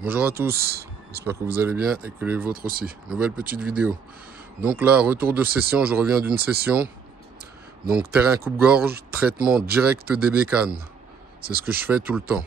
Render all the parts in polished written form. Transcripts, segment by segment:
Bonjour à tous, j'espère que vous allez bien et que les vôtres aussi. Nouvelle petite vidéo. Donc là, retour de session, je reviens d'une session. Donc terrain coupe-gorge, traitement direct des bécanes. C'est ce que je fais tout le temps.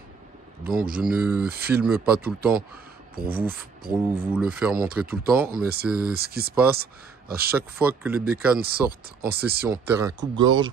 Donc je ne filme pas tout le temps pour vous le faire montrer tout le temps, mais c'est ce qui se passe à chaque fois que les bécanes sortent en session terrain coupe-gorge.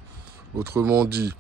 Autrement dit,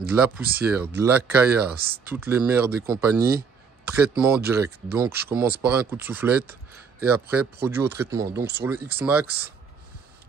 de la poussière, de la caillasse, toutes les merdes et compagnie. Traitement direct. Donc je commence par un coup de soufflette et après produit au traitement. Donc sur le X-Max,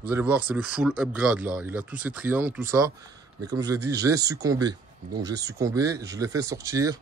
vous allez voir, c'est le full upgrade là. Il a tous ces triangles, tout ça. Mais comme je l'ai dit, j'ai succombé. Donc j'ai succombé, je l'ai fait sortir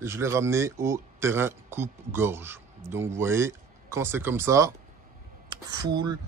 et je l'ai ramené au terrain coupe-gorge. Donc vous voyez, quand c'est comme ça, full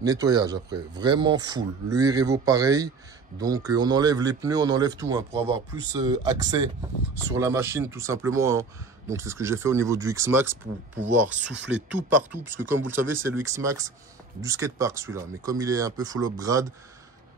nettoyage après. Vraiment full. Le Irevo pareil. Donc on enlève les pneus, on enlève tout hein, pour avoir plus accès sur la machine tout simplement. Hein. Donc c'est ce que j'ai fait au niveau du X-Max pour pouvoir souffler tout partout. Parce que comme vous le savez, c'est le X-Max du skatepark celui-là. Mais comme il est un peu full upgrade,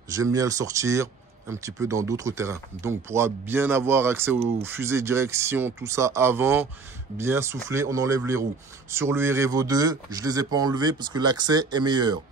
j'aime bien le sortir un petit peu dans d'autres terrains. Donc pour bien avoir accès aux fusées direction, tout ça avant, bien souffler, on enlève les roues. Sur le Irevo 2, je les ai pas enlevés parce que l'accès est meilleur.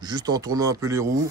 Juste en tournant un peu les roues,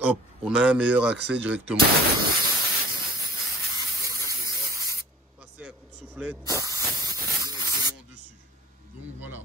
hop, on a un meilleur accès directement. Passer un coup de soufflette directement dessus. Donc voilà.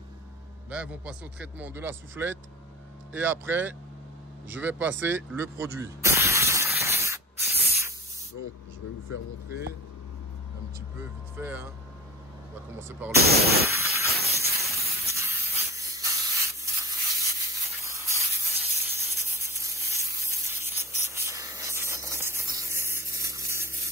Là, ils vont passer au traitement de la soufflette. Et après, je vais passer le produit. Donc, je vais vous faire montrer un petit peu vite fait. Hein. On va commencer par le...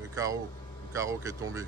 Le carreau qui est tombé.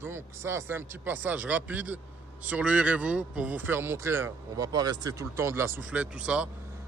Donc ça, c'est un petit passage rapide sur le Irevo pour vous faire montrer. Hein. On va pas rester tout le temps de la soufflette, tout ça.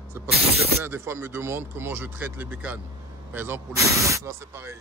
C'est parce que certains, des fois, me demandent comment je traite les bécanes. Par exemple, pour le X-Max, là, c'est pareil.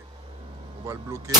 On va le bloquer.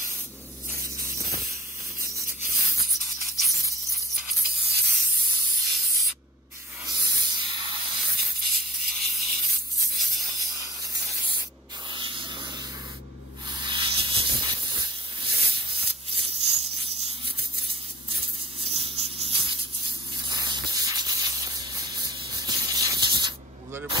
Vous allez voir,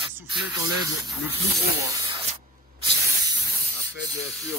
la soufflette enlève le plus gros. Hein. Après, bien sûr,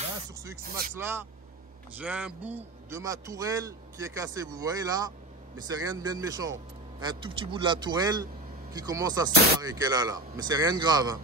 là, sur ce X-Max là, j'ai un bout de ma tourelle qui est cassé. Vous voyez là, mais c'est rien de bien méchant. Un tout petit bout de la tourelle qui commence à se séparer, qu'elle a là. Mais c'est rien de grave. Hein.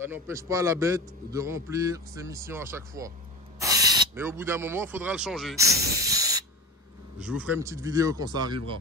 Ça n'empêche pas la bête de remplir ses missions à chaque fois. Mais au bout d'un moment, il faudra le changer. Je vous ferai une petite vidéo quand ça arrivera.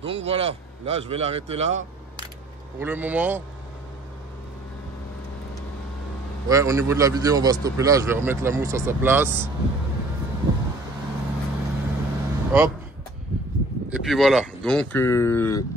Donc voilà, là je vais l'arrêter là pour le moment. Ouais, au niveau de la vidéo, on va stopper là. Je vais remettre la mousse à sa place. Hop. Et puis voilà. Donc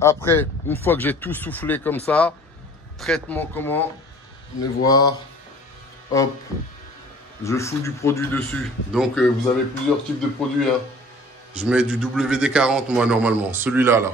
après, une fois que j'ai tout soufflé comme ça, traitement comment? Venez voir. Hop. Je fous du produit dessus. Donc vous avez plusieurs types de produits. Hein. Je mets du WD-40 moi normalement. Celui-là là.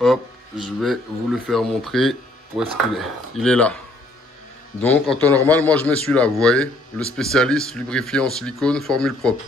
Hop. Je vais vous le faire montrer. Où est-ce qu'il est? Il est là. Donc en temps normal, moi je mets celui-là. Vous voyez? Le spécialiste lubrifiant en silicone, formule propre.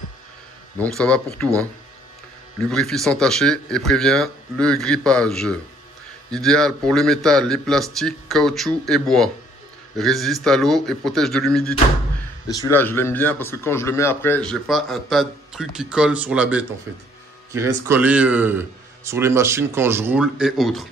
Donc ça va pour tout. Hein. Lubrifie sans tacher et prévient le grippage. Idéal pour le métal, les plastiques, caoutchouc et bois. Résiste à l'eau et protège de l'humidité. Et celui-là, je l'aime bien parce que quand je le mets après, j'ai pas un tas de trucs qui collent sur la bête en fait. Qui restent collés sur les machines quand je roule et autres.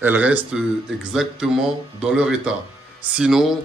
Elles restent exactement dans leur état. Sinon,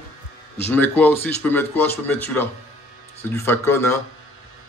je mets quoi aussi? Je peux mettre quoi? Je peux mettre celui-là. C'est du Facon, hein.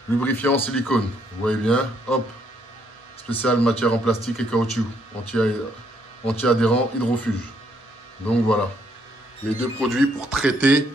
Lubrifiant en silicone. Vous voyez bien? Hop. Spécial matière en plastique et caoutchouc. Anti-adhérent, hydrofuge. Donc voilà. Mes deux produits pour traiter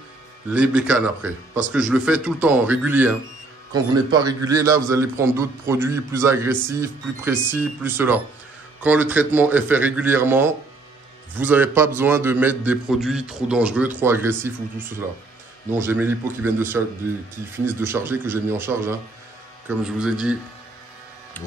les bécanes après. Parce que je le fais tout le temps, régulier. Hein. Quand vous n'êtes pas régulier, là, vous allez prendre d'autres produits plus agressifs, plus précis, plus cela. Quand le traitement est fait régulièrement, vous n'avez pas besoin de mettre des produits trop dangereux, trop agressifs ou tout cela. Donc j'ai mes lipos qui finissent de charger, que j'ai mis en charge. Hein. Comme je vous ai dit,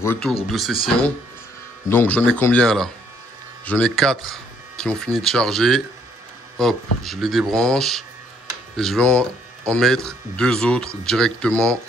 retour de session. Donc j'en ai combien là? J'en ai 4 qui ont fini de charger. Hop, je les débranche. Et je vais en mettre 2 autres directement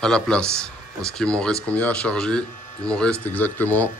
à la place. Parce qu'il m'en reste combien à charger? Il m'en reste exactement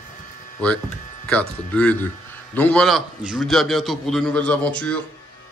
4, 2 et 2. Donc voilà, je vous dis à bientôt pour de nouvelles aventures.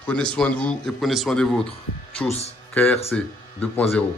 Prenez soin de vous et prenez soin des vôtres. Tchuss, KRC 2.0.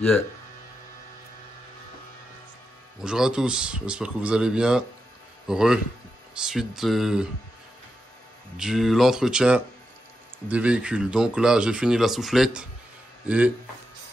Yeah. Bonjour à tous, j'espère que vous allez bien. Suite de l'entretien des véhicules. Donc là, j'ai fini la soufflette et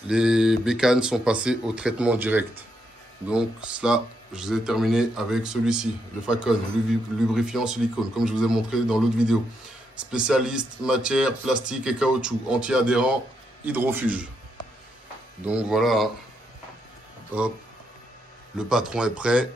les bécanes sont passées au traitement direct. Donc cela, je les ai terminé avec celui-ci, le Facon, lubrifiant silicone, comme je vous ai montré dans l'autre vidéo. Spécialiste matière, plastique et caoutchouc, anti-adhérent, hydrofuge. Donc voilà, hop, le patron est prêt,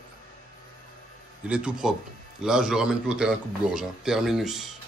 il est tout propre. Là, je le ramène plus au terrain coupe-gorge, hein. Terminus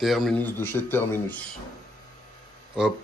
de chez Terminus. Hop,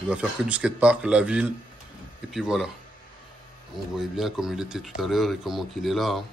il va faire que du skatepark, la ville, et puis voilà. Vous voyez bien comme il était tout à l'heure et comment qu'il est là. Hein.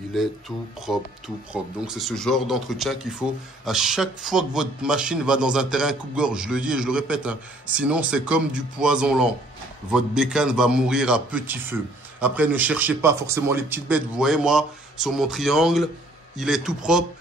Il est tout propre, tout propre. Donc c'est ce genre d'entretien qu'il faut à chaque fois que votre machine va dans un terrain coupe-gorge. Je le dis et je le répète. Hein. Sinon c'est comme du poison lent. Votre bécane va mourir à petit feu. Après ne cherchez pas forcément les petites bêtes. Vous voyez moi sur mon triangle, il est tout propre.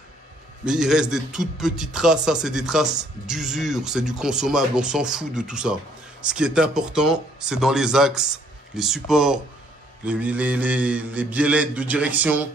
Mais il reste des toutes petites traces. Ça c'est des traces d'usure. C'est du consommable. On s'en fout de tout ça. Ce qui est important, c'est dans les axes, les supports, les biellettes de direction,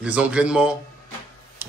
les engrainements,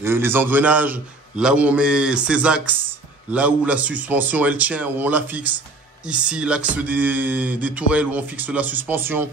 les engrenages, là où on met ses axes, là où la suspension elle tient, où on la fixe. Ici, l'axe des tourelles où on fixe la suspension.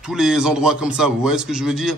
Tous les endroits comme ça, vous voyez ce que je veux dire?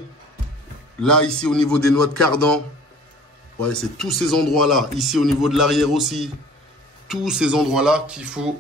Là, ici, au niveau des noix de cardan, ouais, c'est tous ces endroits-là. Ici, au niveau de l'arrière aussi. Tous ces endroits-là qu'il faut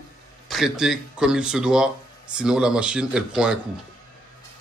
traiter comme il se doit. Sinon, la machine, elle prend un coup.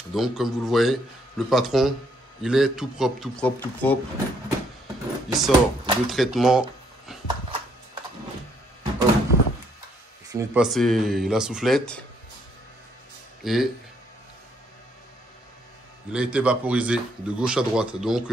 Donc, comme vous le voyez, le patron, il est tout propre, tout propre, tout propre. Il sort de traitement. Hop. Il finit de passer la soufflette. Et il a été vaporisé de gauche à droite. Donc,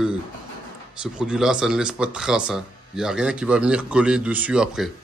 ce produit-là, ça ne laisse pas de traces. Hein. Il n'y a rien qui va venir coller dessus après.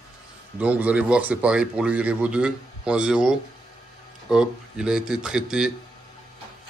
Donc, vous allez voir, c'est pareil pour le Irevo 2.0. Hop, il a été traité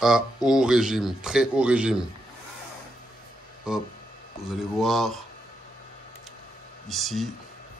à haut régime, très haut régime. Hop, vous allez voir ici,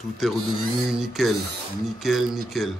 Tout est redevenu nickel. Nickel, nickel.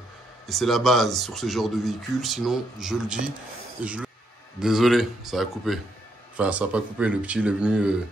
Et c'est la base sur ce genre de véhicule. Sinon, je le dis et je le... Désolé, ça a coupé. Enfin, ça n'a pas coupé. Le petit, il est venu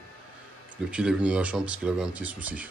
dans la chambre parce qu'il avait un petit souci.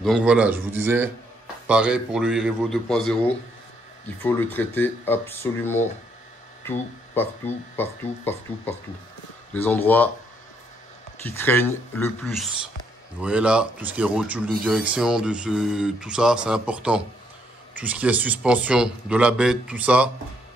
Donc voilà, je vous disais, pareil pour le iRevo 2.0. Il faut le traiter absolument tout, partout, partout, partout, partout. Les endroits qui craignent le plus. Vous voyez là, tout ce qui est rotule de direction, tout ça, c'est important. Tout ce qui est suspension de la bête, tout ça,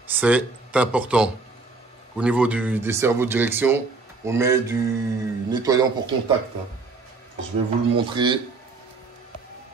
c'est important. Au niveau des cerveaux de direction, on met du nettoyant pour contact. Je vais vous le montrer.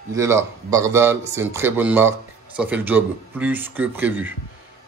Il est là. Bardal, c'est une très bonne marque. Ça fait le job plus que prévu.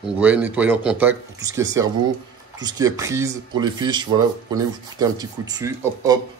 Donc vous voyez, nettoyant contact pour tout ce qui est cerveau, tout ce qui est prise pour les fiches. Voilà, vous prenez, vous foutez un petit coup dessus, hop, hop.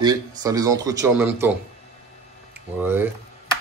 Et ça les entretient en même temps. Voilà.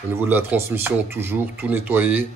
Au niveau de la transmission, toujours tout nettoyé,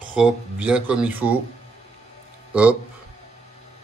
propre, bien comme il faut. Hop.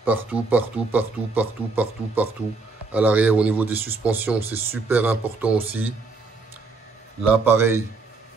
Partout, partout, partout, partout, partout, partout. À l'arrière, au niveau des suspensions, c'est super important aussi. Là, pareil.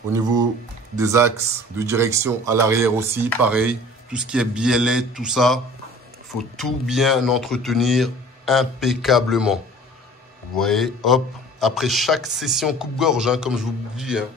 Au niveau des axes de direction, à l'arrière aussi, pareil. Tout ce qui est biellette, tout ça, il faut tout bien entretenir impeccablement. Vous voyez, hop. Après chaque session coupe-gorge, hein, comme je vous dis. Hein.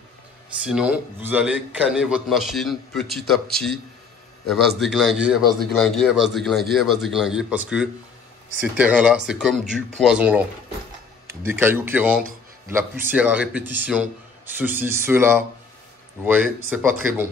Sinon, vous allez canner votre machine petit à petit. Elle va se déglinguer, elle va se déglinguer, elle va se déglinguer, elle va se déglinguer. Parce que ces terrains-là, c'est comme du poison lent. Des cailloux qui rentrent, de la poussière à répétition, ceci, cela. Vous voyez, c'est pas très bon.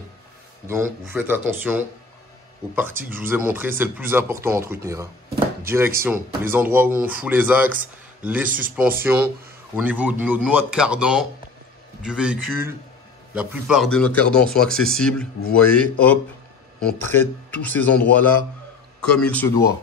Donc, vous faites attention aux parties que je vous ai montrées. C'est le plus important à entretenir. Hein. Direction, les endroits où on fout les axes, les suspensions. Au niveau de nos noix de cardan du véhicule, la plupart des noix de cardan sont accessibles. Vous voyez, hop. On traite tous ces endroits-là comme il se doit.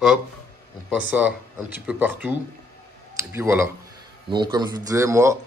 Hop, on passe ça un petit peu partout. Et puis voilà. Donc, comme je vous disais, moi,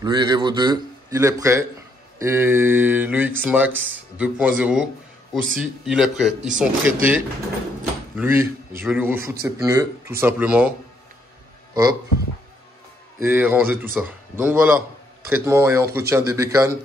le iRevo 2, il est prêt. Et le X-Max 2.0 aussi, il est prêt. Ils sont traités. Lui, je vais lui refoutre ses pneus, tout simplement. Hop. Et ranger tout ça. Donc voilà, traitement et entretien des bécanes.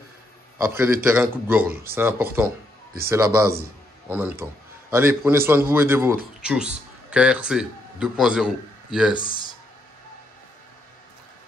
Après les terrains coupe-gorge, c'est important. Et c'est la base en même temps. Allez, prenez soin de vous et des vôtres. Tchuss, KRC 2.0. Yes.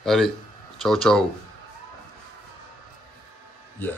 Allez, ciao, ciao. Yeah.